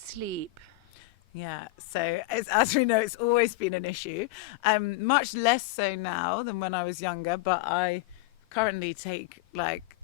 Sleep. Yeah, so as we know, it's always been an issue. Much less so now than when I was younger, but I currently take like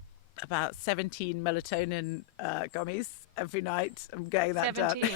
about 17 melatonin gummies every night. I'm getting that 17. done.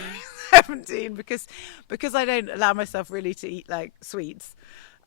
17 because I don't allow myself really to eat like sweets.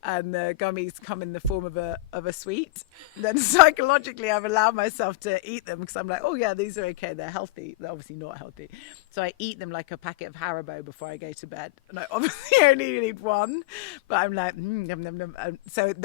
And the gummies come in the form of a sweet. Then psychologically, I've allowed myself to eat them because I'm like, oh yeah, these are okay. They're healthy. They're obviously not healthy. So I eat them like a packet of Haribo before I go to bed. And I obviously only need one, but I'm like, yum, yum, yum.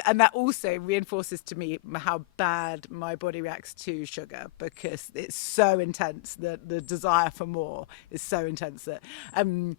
And that also reinforces to me how bad my body reacts to sugar because it's so intense. The desire for more is so intense that, and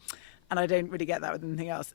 I don't really get that with anything else.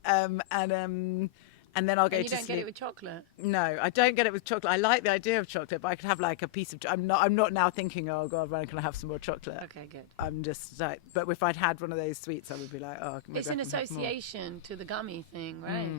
And then I'll go to sleep. You don't get it with chocolate? No, I don't get it with chocolate. I like the idea of chocolate, but I could have like a piece of. I'm not now thinking, oh God, when can I have some more chocolate? Okay, good. I'm just like, but if I'd had one of those sweets, I would be like, oh. It's an association to the gummy thing, right?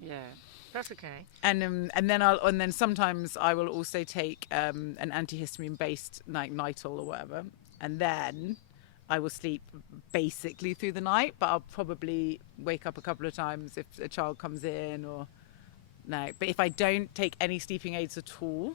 Yeah, that's okay. And then sometimes I will also take an antihistamine based like Nytol or whatever, and then I will sleep basically through the night, but I'll probably wake up a couple of times if a child comes in or no. But if I don't take any sleeping aids at all,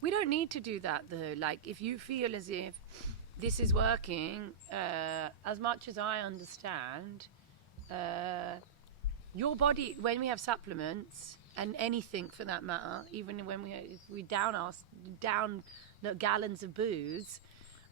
we don't need to do that though. Like if you feel as if this is working, as much as I understand, your body, when we have supplements and anything for that matter, even when we down gallons of booze,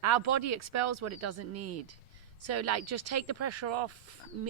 our body expels what it doesn't need. So like just take the pressure off.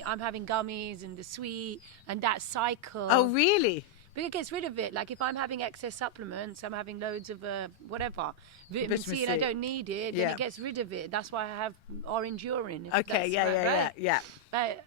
I'm having gummies and the sweet and that cycle. Oh really? But it gets rid of it. Like if I'm having excess supplements, I'm having loads of vitamin C and I don't need it, then it gets rid of it. That's why I have orange urine. Okay, yeah. But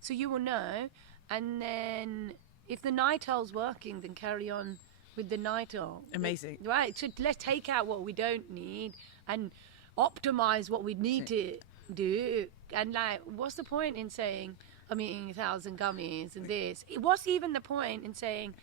so you will know, and then if the Nytol's working, then carry on with the Nytol. Amazing. Right. So let's take out what we don't need and optimize what we need to do. And like, what's the point in saying I'm eating 1,000 gummies and this? What's even the point in saying,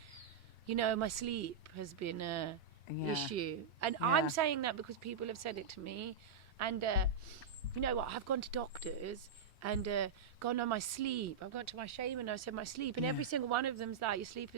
my sleep has been a issue? And I'm saying that because people have said it to me. And you know what? I've gone to doctors and gone on my sleep. I've gone to my shaman. I said my sleep, and every single one of them's like, your sleep.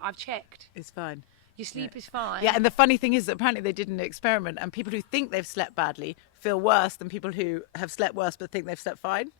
I've checked. It's fine. Your sleep is fine. Yeah, and the funny thing is that apparently they did an experiment, and people who think they've slept badly feel worse than people who have slept worse but think they've slept fine.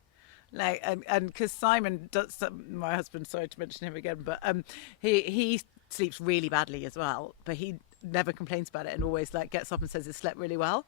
Like, and because Simon does, my husband, sorry to mention him again, but he sleeps really badly as well, but he never complains about it and always like gets up and says he slept really well.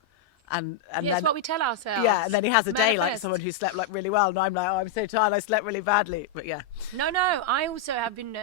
And then, what we tell ourselves. Yeah, and then he has a day like someone who slept like really well, and I'm like, oh, I'm so tired, I slept really badly. But yeah. No, I also have been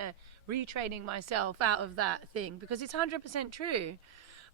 retraining myself out of that thing because it's 100% true.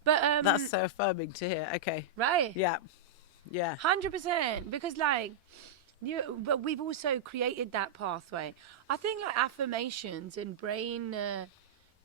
But that's so affirming to hear. Okay. Right. Yeah. 100% because but we've also created that pathway. I think like affirmations and brain.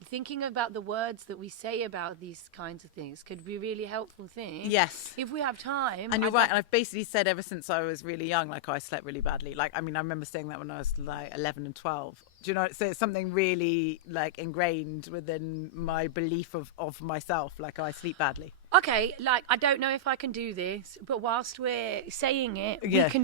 Thinking about the words that we say about these kinds of things could be a really helpful thing. Yes. If we have time. And you're right. And I've basically said ever since I was really young, like, I slept really badly. Like, I mean, I remember saying that when I was like 11 and 12. Do you know? So it's something really like ingrained within my belief of myself. Like, I sleep badly. Okay. Like, I don't know if I can do this, but whilst we're saying it, we can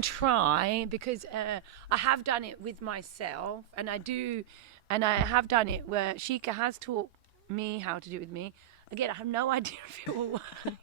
try because I have done it with myself and I do. And I have done it where Sheikha has taught me how to do it with me. Again, I have no idea if it will work.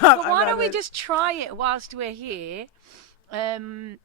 But why don't we just try it whilst we're here? And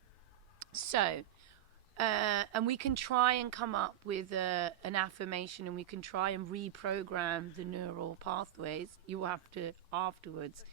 we can try and come up with an affirmation and we can try and reprogram the neural pathways. You will have to afterwards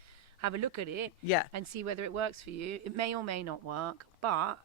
have a look at it and see whether it works for you. It may or may not work. But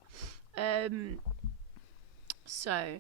so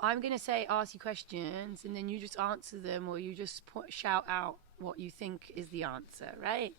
I'm going to ask you questions and then you just answer them or you just shout out what you think is the answer, right?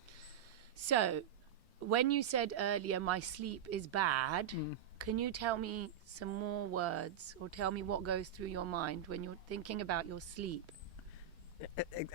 So when you said earlier, my sleep is bad, can you tell me some more words or tell me what goes through your mind when you're thinking about your sleep?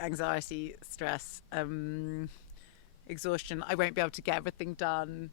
Anxiety, stress, exhaustion. I won't be able to get everything done.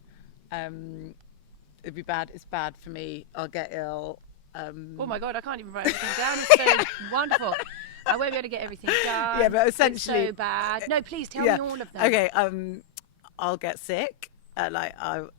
It'd be bad. It's bad for me. I'll get ill. Oh my God, I can't even write everything down. It's so wonderful. I won't be able to get everything done. Yeah, but essentially, it's so bad. No, please tell yeah. me all of them. Okay, I'll get sick. So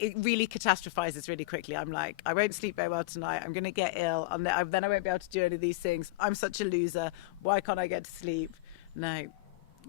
it really catastrophizes really quickly. I'm like, I won't sleep very well tonight. I'm going to get ill. And then I won't be able to do any of these things. I'm such a loser. Why can't I get to sleep? No.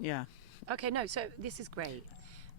Yeah. Okay, no, so this is great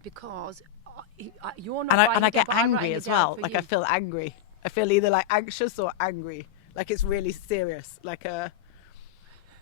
because you're not And I get but I'm angry writing as it down well. for Like you. I feel angry. I feel either like anxious or angry. Like it's really serious. Like a...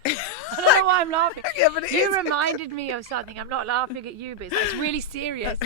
I don't know why I'm laughing. Yeah, but it You is. reminded me of something. I'm not laughing at you, but it's really serious.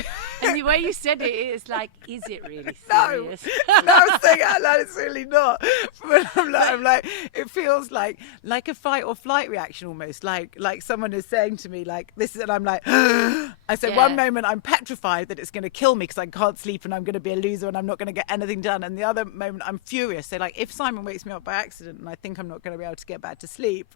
And the way you said it, it's like, is it really serious? No, I'm saying it out loud, it's really not. But I'm like, it feels like a fight or flight reaction almost. Like someone is saying to me, like, this is, and I'm like, I said, one moment I'm petrified that it's going to kill me because I can't sleep and I'm going to be a loser and I'm not going to get anything done. And the other moment I'm furious. So, like, if Simon wakes me up by accident and I think I'm not going to be able to get back to sleep.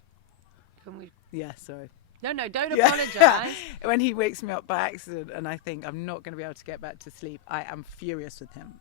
Can we... Yeah, sorry. No, don't apologise. When he wakes me up by accident and I think I'm not going to be able to get back to sleep, I am furious with him.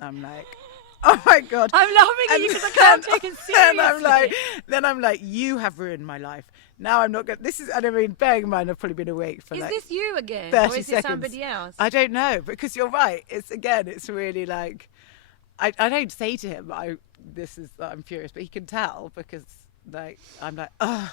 I'm like, oh my God. I'm laughing at you because I can't take it seriously. Then I'm like, you have ruined my life. Now I'm not going to, bearing in mind I've probably been awake for Is like this you again? 30 Or is seconds. it somebody else? I don't know, because you're right. It's really like, I don't say to him, I'm furious, but he can tell because like, I'm like, ugh.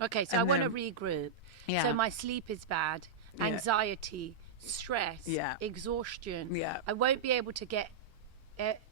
Okay, so I want to regroup. Yeah. So my sleep is bad, anxiety, stress, exhaustion. Yeah. I won't be able to get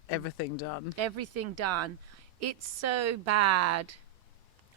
Everything done. It's so bad.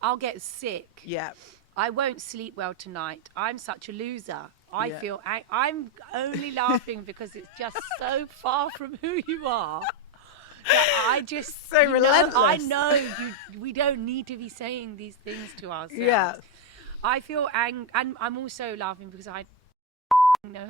I'll get sick. Yeah. I won't sleep well tonight. I'm such a loser. I feel I'm only laughing because it's just so far from who you are. I just so relentless. I know we don't need to be saying these things to ourselves. Yeah. I feel and I'm also laughing because I know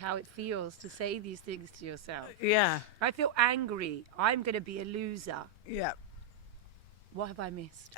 how it feels to say these things to yourself. Yeah. I feel angry. I'm going to be a loser. Yeah. What have I missed?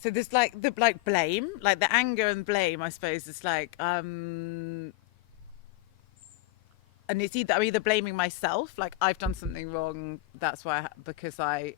So there's like the blame, like the anger and blame, I suppose, is like and it's I'm either blaming myself, like I've done something wrong, that's why because I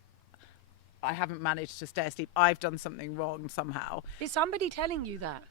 haven't managed to stay asleep. I've done something wrong somehow. Is somebody telling you that?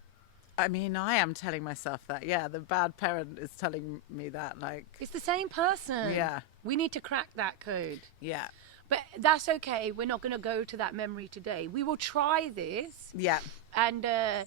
I mean, I am telling myself that. Yeah, the bad parent is telling me that. Like, it's the same person. Yeah. We need to crack that code. Yeah. But that's okay. We're not going to go to that memory today. We will try this. Yeah. And the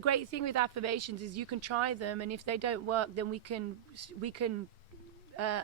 great thing with affirmations is you can try them, and if they don't work, then we can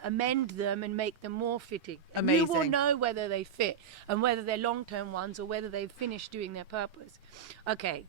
amend them and make them more fitting. And Amazing. you will know whether they fit and whether they're long-term ones or whether they've finished doing their purpose. Okay,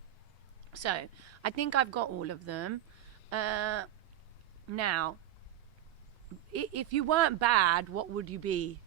so I think I've got all of them. Now, if you weren't bad, what would you be?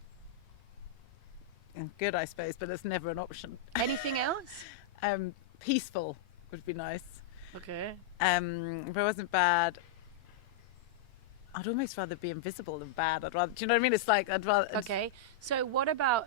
Good, I suppose, but it's never an option. Anything else? Peaceful would be nice. Okay. If I wasn't bad, I'd almost rather be invisible than bad. Do you know what I mean? It's like I'd rather. Okay. So what about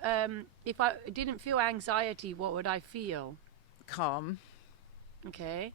if I didn't feel anxiety? What would I feel? Calm. Okay.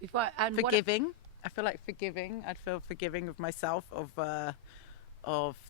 Forgiving. I feel like forgiving. I'd feel forgiving of myself, of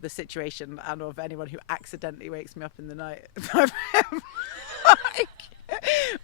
the situation, and of anyone who accidentally wakes me up in the night.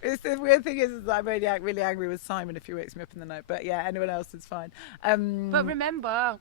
It's the weird thing is I'm only really angry with Simon if he wakes me up in the night, but yeah, anyone else is fine. But remember,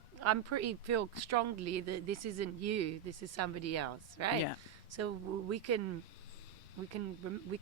feel strongly that this isn't you, this is somebody else, right? Yeah. So we can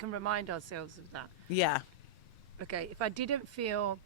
remind ourselves of that. Yeah. Okay, if I didn't feel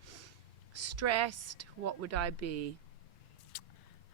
stressed, what would I be?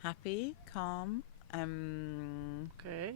Happy, calm. Okay.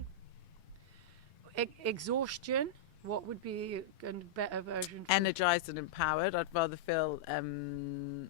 Exhaustion. What would be a better version? Energized and empowered. I'd rather feel. The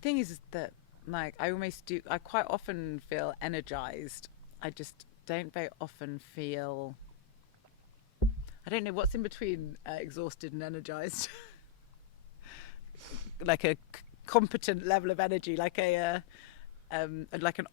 thing is that, like, I quite often feel energized. I just don't very often feel. I don't know what's in between exhausted and energized. Like a competent level of energy, like an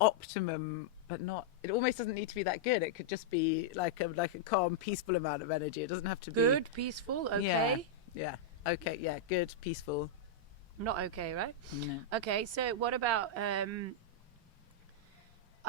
optimum, but not. It almost doesn't need to be that good. It could just be like a calm, peaceful amount of energy. It doesn't have to be good, peaceful. Okay. Yeah. Okay. Yeah. Good, peaceful. Not okay, right? No. Okay. So what about I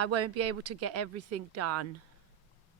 won't be able to get everything done.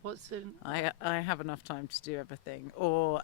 What's the... I have enough time to do everything, or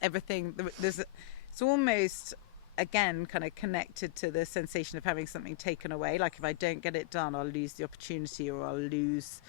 everything. It's almost, again, kind of connected to the sensation of having something taken away. Like if I don't get it done, I'll lose the opportunity, or I'll lose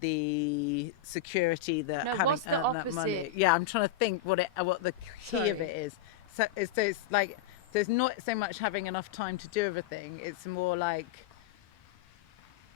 the security that having what's the earned that opposite? money. Yeah, I'm trying to think what the key of it is. So it's like, there's not so much having enough time to do everything. It's more like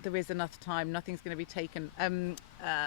there is enough time. Nothing's going to be taken.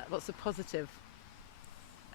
What's the positive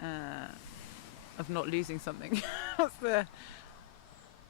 of not losing something? What's the?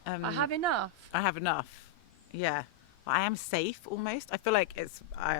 I have enough. I have enough. Yeah, I am safe almost. I feel like I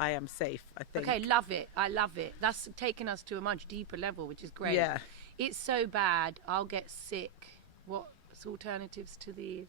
am safe. I think. Okay, love it. I love it. That's taken us to a much deeper level, which is great. Yeah. It's so bad, I'll get sick. What's alternatives to these?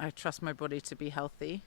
I trust my body to be healthy.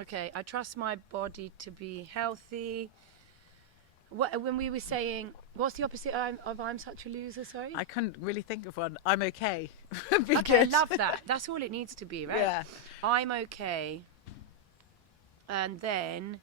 Okay, I trust my body to be healthy. When we were saying, what's the opposite of I'm such a loser, sorry? I couldn't really think of one. I'm okay. Okay, I love that. That's all it needs to be, right? Yeah. I'm okay. And then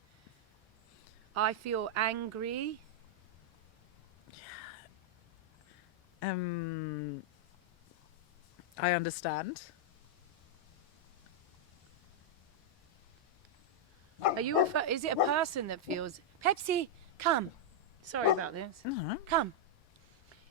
I feel angry. I understand. Is it a person that feels... Pepsi, come. Sorry about this. Uh-huh. Come.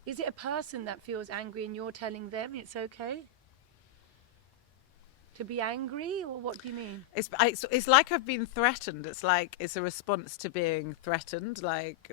Is it a person that feels angry and you're telling them it's okay to be angry, or what do you mean? It's like I've been threatened. It's like it's a response to being threatened. Like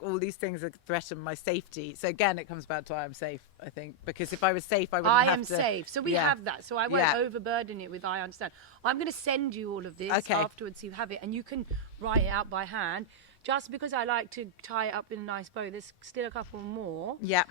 all these things that threaten my safety. So again, it comes back to I am safe, I think, because if I was safe, I wouldn't have to. I am safe. So we have that. So I won't overburden it with I understand. I'm going to send you all of this afterwards so you have it, and you can write it out by hand. Just because I like to tie it up in a nice bow, there's still a couple more. Yeah.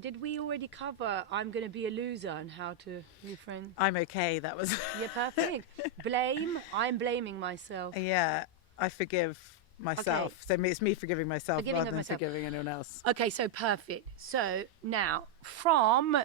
Did we already cover I'm going to be a loser and how to refrain? I'm okay. That was... Yeah, perfect. Blame. I'm blaming myself. Yeah. I forgive myself. Okay. So it's me forgiving myself rather than forgiving anyone else. Okay, so perfect. So now I'm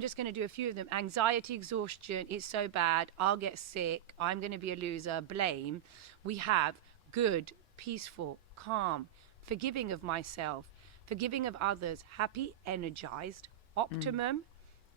just going to do a few of them. Anxiety, exhaustion, it's so bad, I'll get sick, I'm going to be a loser, blame. We have good, peaceful, calm, forgiving of myself, forgiving of others, happy, energized, optimum,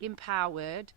empowered.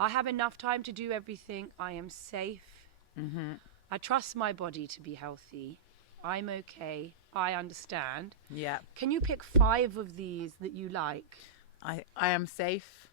I have enough time to do everything. I am safe. Mm-hmm. I trust my body to be healthy. I'm okay. I understand. Yeah. Can you pick 5 of these that you like? I am safe.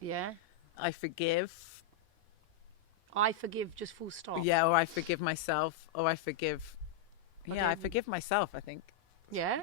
Yeah. I forgive. I forgive, just full stop. Yeah, or I forgive myself, or I forgive... I forgive myself, I think. Yeah?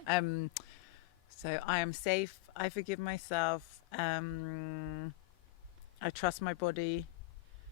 So I am safe. I forgive myself. I trust my body.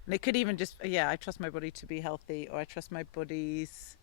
And it could even just... I trust my body to be healthy, or I trust my body's...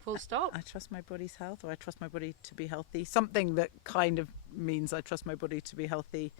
Full stop? I trust my body's health, or I trust my body to be healthy. Something that kind of means I trust my body to be healthy.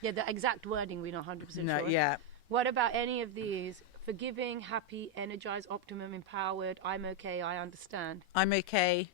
Yeah, the exact wording we're not 100% No, sure. yeah. What about any of these? Forgiving, happy, energized, optimum, empowered, I'm okay, I understand. I'm okay.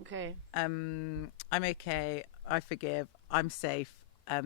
Okay. I'm okay. I forgive. I'm safe. I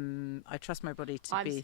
trust my body to be...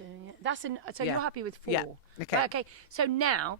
So you're happy with 4? Yeah. Okay. Okay. So now,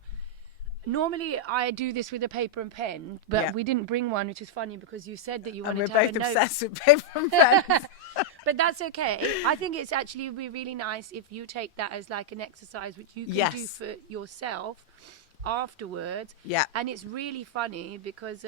normally I do this with a paper and pen, but we didn't bring one, which is funny because you said that you wanted to have a note. And we're both obsessed with paper and pens. But that's okay. I think it's actually be really nice if you take that as like an exercise which you can do for yourself afterwards. Yeah. And it's really funny because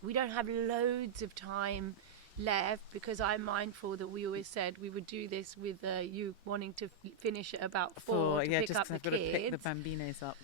we don't have loads of time left, because I'm mindful that we always said we would do this with you wanting to finish at about 4 to pick up the kids. Got to pick the bambinos up.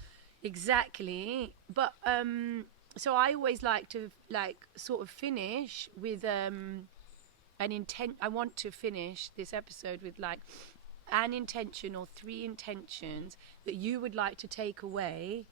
Exactly. But so I always like to sort of finish with an intent. I want to finish this episode with like an intention or 3 intentions that you would like to take away,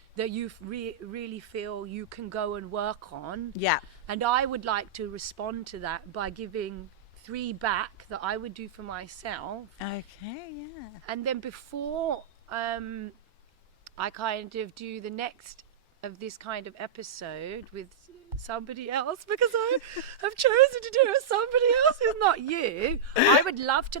that you really feel you can go and work on. Yeah. And I would like to respond to that by giving 3 back that I would do for myself. Okay, yeah. And then before I kind of do the next of this kind of episode with somebody else, because I have chosen to do it with somebody else who's not you, I would love to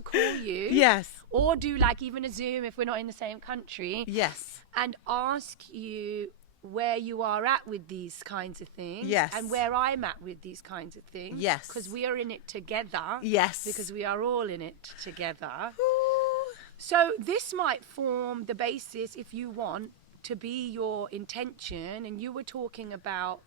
call you. Yes. Or do like even a Zoom if we're not in the same country. Yes. And ask you where you are at with these kinds of things. Yes. And where I'm at with these kinds of things. Yes. Because we are in it together. Yes. Because we are all in it together. Ooh. So this might form the basis, if you want, to be your intention. And you were talking about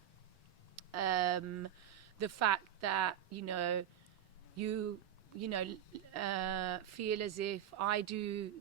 the fact that, you feel as if I do,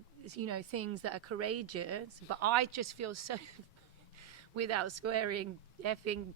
things that are courageous, but I just feel so, without swearing, effing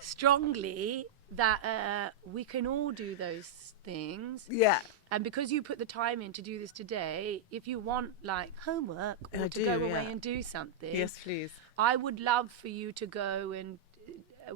strongly, that we can all do those things. Yeah. And because you put the time in to do this today, if you want like homework or to go away and do something, yes, please, I would love for you to go, and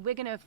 we're going to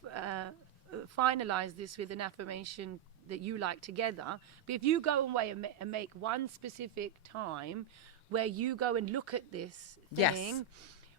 finalize this with an affirmation that you like together. But if you go away and make one specific time where you go and look at this thing, yes,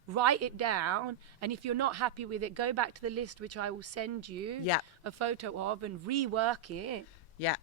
write it down, and if you're not happy with it, go back to the list, which I will send you a photo of, and rework it. Yeah.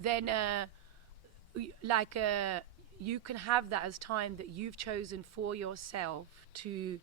Then you can have that as time that you've chosen for yourself to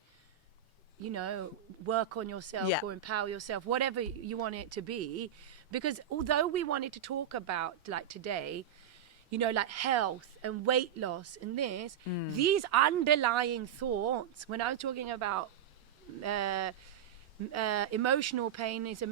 work on yourself or empower yourself, whatever you want it to be. Because although we wanted to talk about, like today, like health and weight loss and this, these underlying thoughts, when I was talking about emotional pain is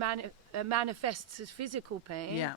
manifests as physical pain,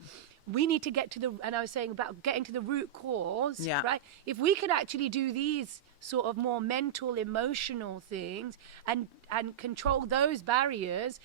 we need to get to and I was saying about getting to the root cause, right? If we could actually do these sort of more mental, emotional things and control those barriers,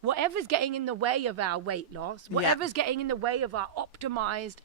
whatever's getting in the way of our weight loss, whatever's getting in the way of our optimized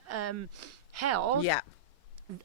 health,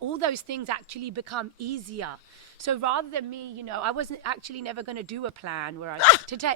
all those things actually become easier. So rather than me, I wasn't actually never going to do a plan where today,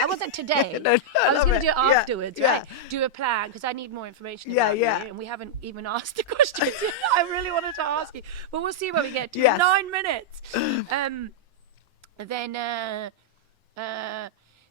I wasn't today. No, I was going to do it afterwards, yeah. right? Do a plan, because I need more information about you, and we haven't even asked the questions yet. I really wanted to ask you, but we'll see where we get to. Yes. 9 minutes. Then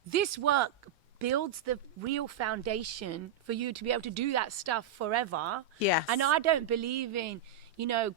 this work builds the real foundation for you to be able to do that stuff forever. Yes. And I don't believe in,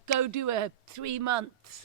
go do a 3 month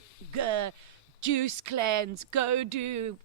juice cleanse, go do,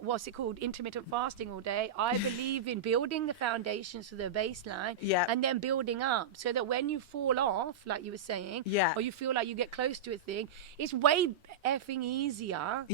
what's it called, intermittent fasting all day. I believe in building the foundations for the baseline and then building up, so that when you fall off, like you were saying, or you feel like you get close to a thing, it's way effing easier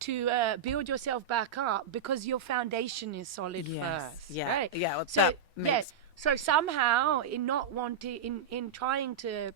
to build yourself back up, because your foundation is solid first. Right? Well, so, that makes... so somehow in not wanting, in trying to,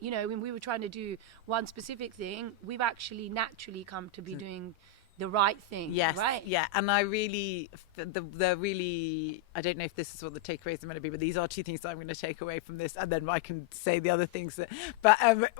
when we were trying to do one specific thing, we've actually naturally come to be doing the right thing. Right? And I really, the really, I don't know if this is what the takeaways are going to be, but these are 2 things that I'm going to take away from this, and then I can say the other things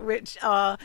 which are,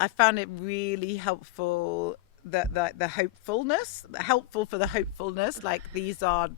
I found it really helpful, the hopefulness, helpful for the hopefulness. Like, these are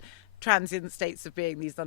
transient states of being. This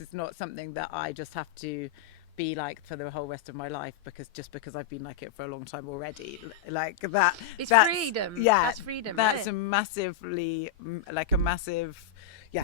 is not something that I just have to be like for the whole rest of my life, because I've been like it for a long time already. Like that. That's freedom. Yeah. That's freedom. That's right? a massive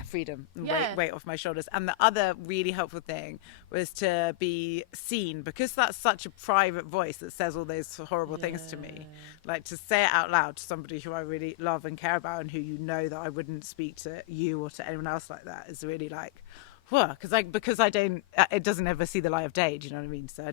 freedom and weight off my shoulders. And the other really helpful thing was to be seen, because that's such a private voice that says all those horrible things to me. Like, to say it out loud to somebody who I really love and care about, and who that I wouldn't speak to you or to anyone else like that, is really like, whoa, because I don't, it doesn't ever see the light of day. Do you know what I mean? So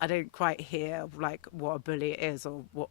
I don't quite hear like what a bully is,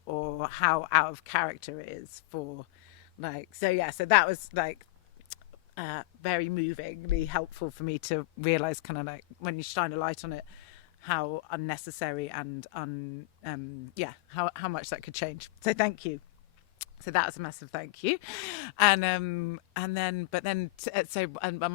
or how out of character it is for. So that was like very movingly helpful for me to realize, kind of like, when you shine a light on it, how unnecessary and how much that could change. So thank you. So that was a massive thank you. And am I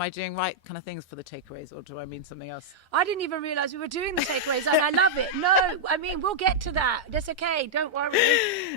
doing right kind of things for the takeaways, or do I mean something else? I didn't even realise we were doing the takeaways, and I love it. No, I mean, we'll get to that. That's okay. Don't worry.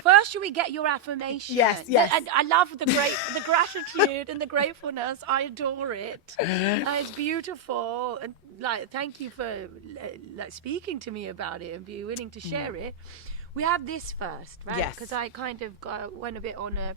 First, should we get your affirmation? Yes. And I love the gratitude and the gratefulness. I adore it. It's beautiful. And thank you for speaking to me about it and being willing to share it. We have this first, right? Yes. Because I kind of went a bit on a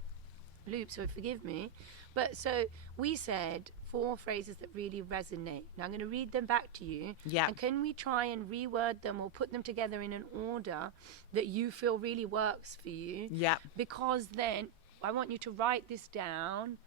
loop, so forgive me. But so we said 4 phrases that really resonate. Now I'm going to read them back to you. Yeah. And can we try and reword them or put them together in an order that you feel really works for you? Yeah. Because then I want you to write this down,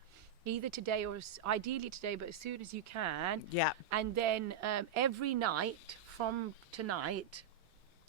either today or ideally today, but as soon as you can. Yeah. And then every night from tonight,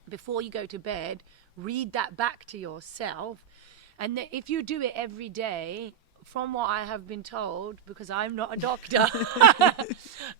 before you go to bed, read that back to yourself. And then if you do it every day, from what I have been told, because I'm not a doctor,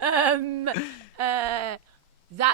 that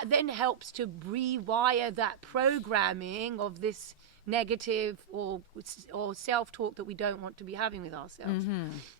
then helps to rewire that programming of this negative or self-talk that we don't want to be having with ourselves.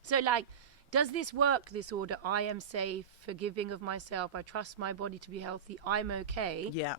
So like, does this work, this order? I am safe, forgiving of myself, I trust my body to be healthy, I'm okay. Yeah.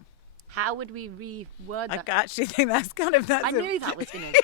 How would we reword that? I actually think that's kind of... I knew that was going to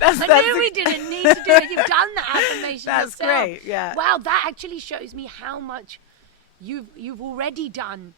I knew we didn't need to do it. You've done the affirmation That's yourself. great, yeah. Wow, that actually shows me how much you've already done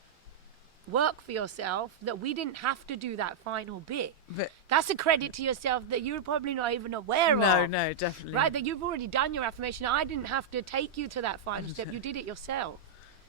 work for yourself, that we didn't have to do that final bit. But that's a credit to yourself that you're probably not even aware of. No, definitely. Right, that you've already done your affirmation. I didn't have to take you to that final step. You did it yourself.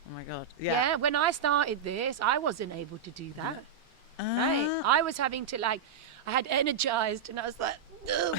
Oh my God. Yeah. Yeah, when I started this, I wasn't able to do that. Right, I was having to I had energized, and I was like,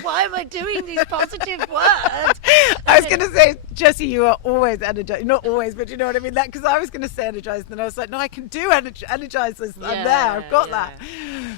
why am I doing these positive words? I was going to say, Jessie, you are always energized. Not always, but you know what I mean? Because I was going to say energized, and then I was like, no, I can do energize this. I'm there. I've got that.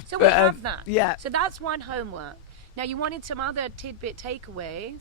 So we have that. Yeah. So that's one homework. Now, you wanted some other tidbit takeaways.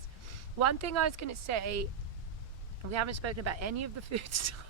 One thing I was going to say, we haven't spoken about any of the food stuff.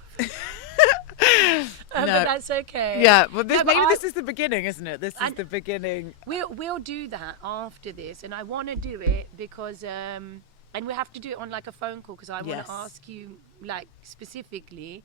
But that's okay. Yeah, well, this is the beginning, isn't it? This is the beginning. We'll do that after this, and I want to do it because, and we have to do it on like a phone call because I want to ask you like specifically.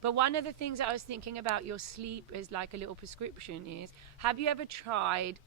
But one of the things that I was thinking about your sleep as like a little prescription is: have you ever tried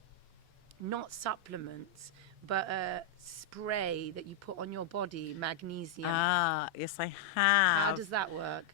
not supplements, but a spray that you put on your body, magnesium? Ah, yes, I have. How does that work?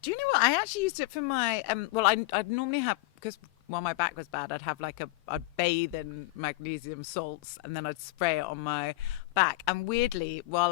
Do you know what? I actually used it for my, I'd normally have, because while my back was bad, I'd have I'd bathe in magnesium salts and then I'd spray it on my back. And weirdly, while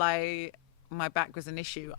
my back was an issue,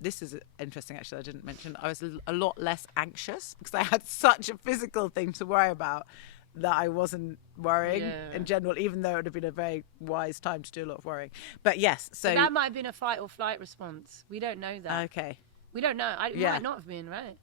this is interesting actually, I didn't mention, I was a lot less anxious because I had such a physical thing to worry about that I wasn't worrying in general, even though it would have been a very wise time to do a lot of worrying. But yes, so that might have been a fight or flight response. We don't know that. Okay. We don't know. It might not have been, right?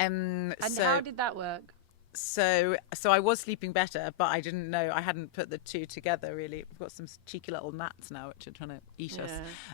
And how did that work? So I was sleeping better, but I didn't know. I hadn't put the two together really. We've got some cheeky little gnats now which are trying to eat us.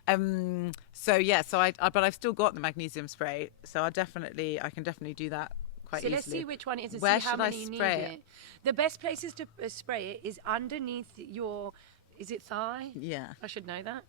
But I've still got the magnesium spray, so I can definitely do that quite easily. So let's see which one it is and Where see how should I many you need spray it. The best places to spray it is underneath your, is it thigh? Yeah. I should know that.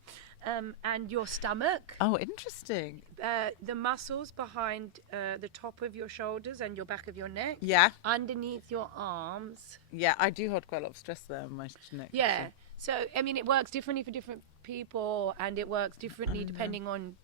And your stomach. Oh, interesting. The muscles behind the top of your shoulders and your back of your neck. Yeah. Underneath your arms. Yeah, I do hold quite a lot of stress there on my neck. Yeah. So, I mean, it works differently for different people, and it works differently depending on,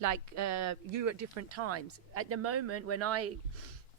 you at different times. At the moment, when I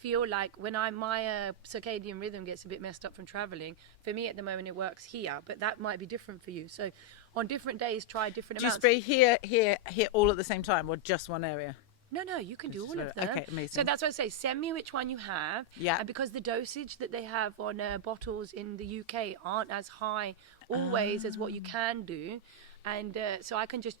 feel like my circadian rhythm gets a bit messed up from traveling, for me at the moment it works here, but that might be different for you. So on different days try different amounts. Do you spray here all at the same time, or just one area? No, you can do all of them. Okay, amazing. So that's what I say, send me which one you have. Yeah. Because the dosage that they have on bottles in the UK aren't as high always as what you can do. And so I can just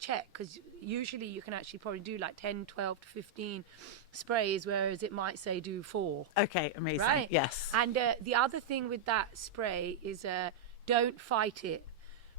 check, because usually you can actually probably do like 10, 12 to 15 sprays, whereas it might say do 4. Okay, amazing. Right? Yes. And the other thing with that spray is don't fight it.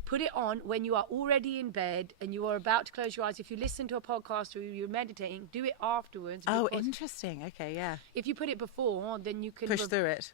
Put it on when you are already in bed and you are about to close your eyes. If you listen to a podcast or you're meditating, do it afterwards. Oh, interesting. Okay, yeah. If you put it before, then you can... push through it.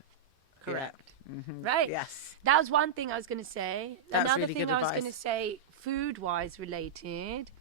Correct. Yeah. Mm-hmm. Right? Yes. That was one thing I was going to say. That's Another really thing good I was advice. going to say, food-wise related.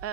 What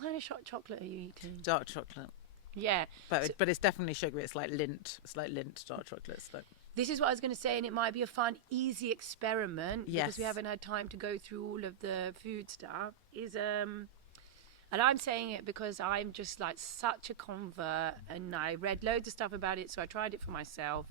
kind of chocolate are you eating? Dark chocolate. Yeah. But it's definitely sugary. It's like Lindt. It's like Lindt dark chocolate. It's like... This is what I was going to say, and it might be a fun, easy experiment because we Yes. haven't had time to go through all of the food stuff. And I'm saying it because I'm just like such a convert, and I read loads of stuff about it, so I tried it for myself.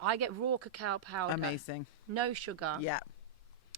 I get raw cacao powder. Amazing. No sugar. Yeah.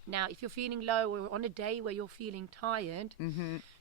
Now, if you're feeling low or on a day where you're feeling tired,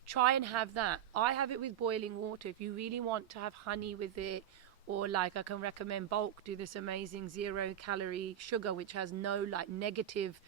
try and have that. I have it with boiling water. If you really want to have honey with it, or like I can recommend bulk, do this amazing 0-calorie sugar, which has no like negative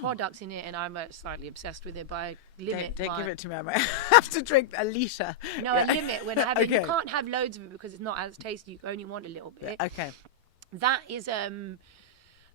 products in it, and I'm slightly obsessed with it. By limit, don't give it to me. I might have to drink a litre. No, I limit when I have it. You can't have loads of it because it's not as tasty. You only want a little bit. Okay. That is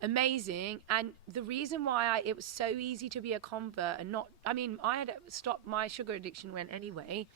amazing. And the reason why it was so easy to be a convert and not, I mean, I had stopped, my sugar addiction went anyway,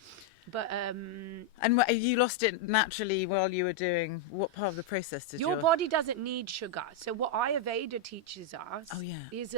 but and you lost it naturally while you were doing what part of the process did your body doesn't need sugar. So what Ayurveda teaches us is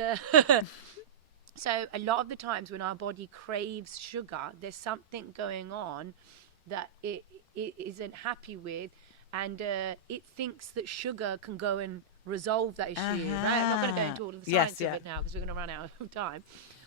so a lot of the times when our body craves sugar, there's something going on that it isn't happy with, and it thinks that sugar can go and resolve that issue, right? I'm not going to go into all of the science of it now because we're going to run out of time.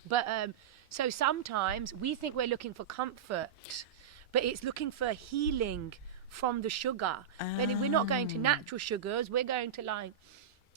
But so sometimes we think we're looking for comfort, but it's looking for healing from the sugar. But we're not going to natural sugars. We're going to like,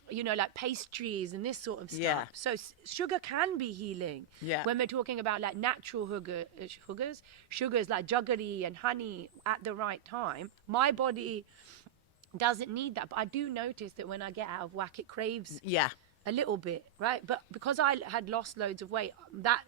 you know, like pastries and this sort of stuff. Yeah. So sugar can be healing. Yeah. When we're talking about like natural sugars like jaggery and honey at the right time, my body doesn't need that. But I do notice that when I get out of whack, it craves a little bit, right? But because I had lost loads of weight, that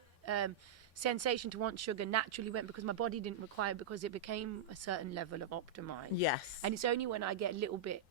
sensation to want sugar naturally went because my body didn't require it, because it became a certain level of optimized. Yes. And it's only when I get a little bit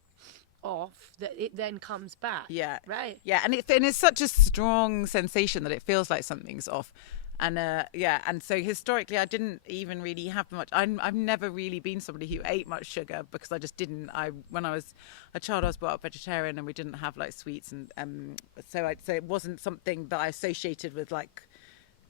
off that it then comes back. Yeah. Right. Yeah, and it's such a strong sensation that it feels like something's off. And and so historically I didn't even really have much. I've never really been somebody who ate much sugar because I just didn't. When I was a child I was brought up vegetarian, and we didn't have like sweets, and so it wasn't something that I associated with like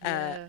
a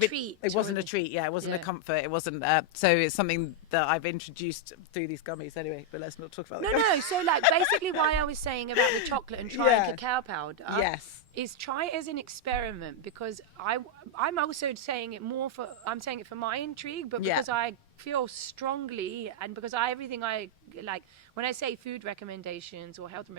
treat. It wasn't a treat. Yeah, it wasn't a comfort. It wasn't. So it's something that I've introduced through these gummies. Anyway, but let's not talk about that. No. So like basically, why I was saying about the chocolate and trying cacao powder. Yes. Is try it as an experiment, because I'm also saying it more for, I'm saying it for my intrigue, but because I feel strongly, and because everything I like, when I say food recommendations or health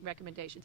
recommendations,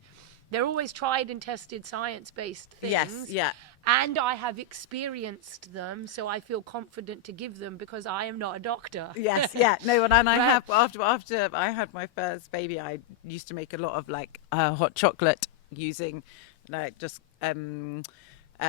they're always tried and tested science-based things. Yes, yeah. And I have experienced them, so I feel confident to give them because I am not a doctor. Yes, yeah. No, and I have, after I had my first baby, I used to make a lot of like hot chocolate using like just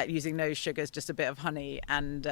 using no sugars, just a bit of honey and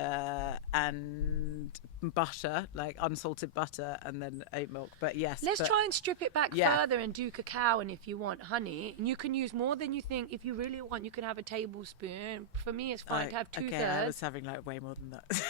butter, like unsalted butter, and then oat milk. But let's try and strip it back further and do cacao. And if you want honey, and you can use more than you think. If you really want, you can have a tablespoon. For me, it's fine to have 2/3. Okay, I was having like way more than that.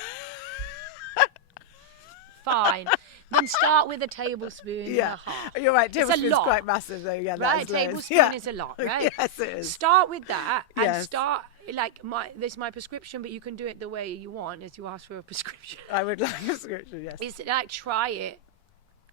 Fine. Then start with a tablespoon and a half. You're right. Tablespoon's quite massive though. Yeah, right. A tablespoon is a lot, right? Yes, it is. Start with that and start like this is my prescription, but you can do it the way you want, as you ask for a prescription. I would like a prescription. Yes. It's like try it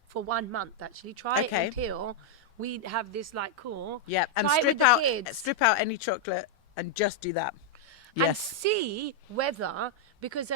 for 1 month. Actually, try it until we have this like cool. Yeah, and strip out any chocolate and just do that. Yes. And see whether, because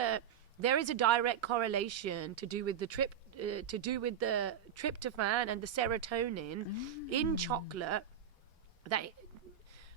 there is a direct correlation to do with the tryptophan and the serotonin in chocolate, that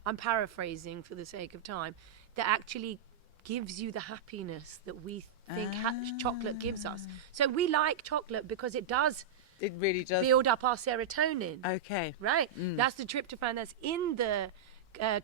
I'm paraphrasing for the sake of time, that actually gives you the happiness that we think chocolate gives us. So we like chocolate because it really does build up our serotonin. Okay. Right? That's the tryptophan that's in the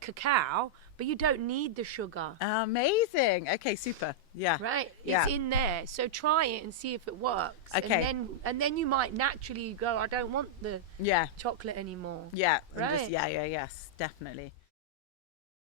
cacao, but you don't need the sugar. Amazing. Okay, super. Yeah. Right? It's in there. So try it and see if it works. Okay. And then you might naturally go, I don't want the chocolate anymore. Yeah. Right? Yes, definitely.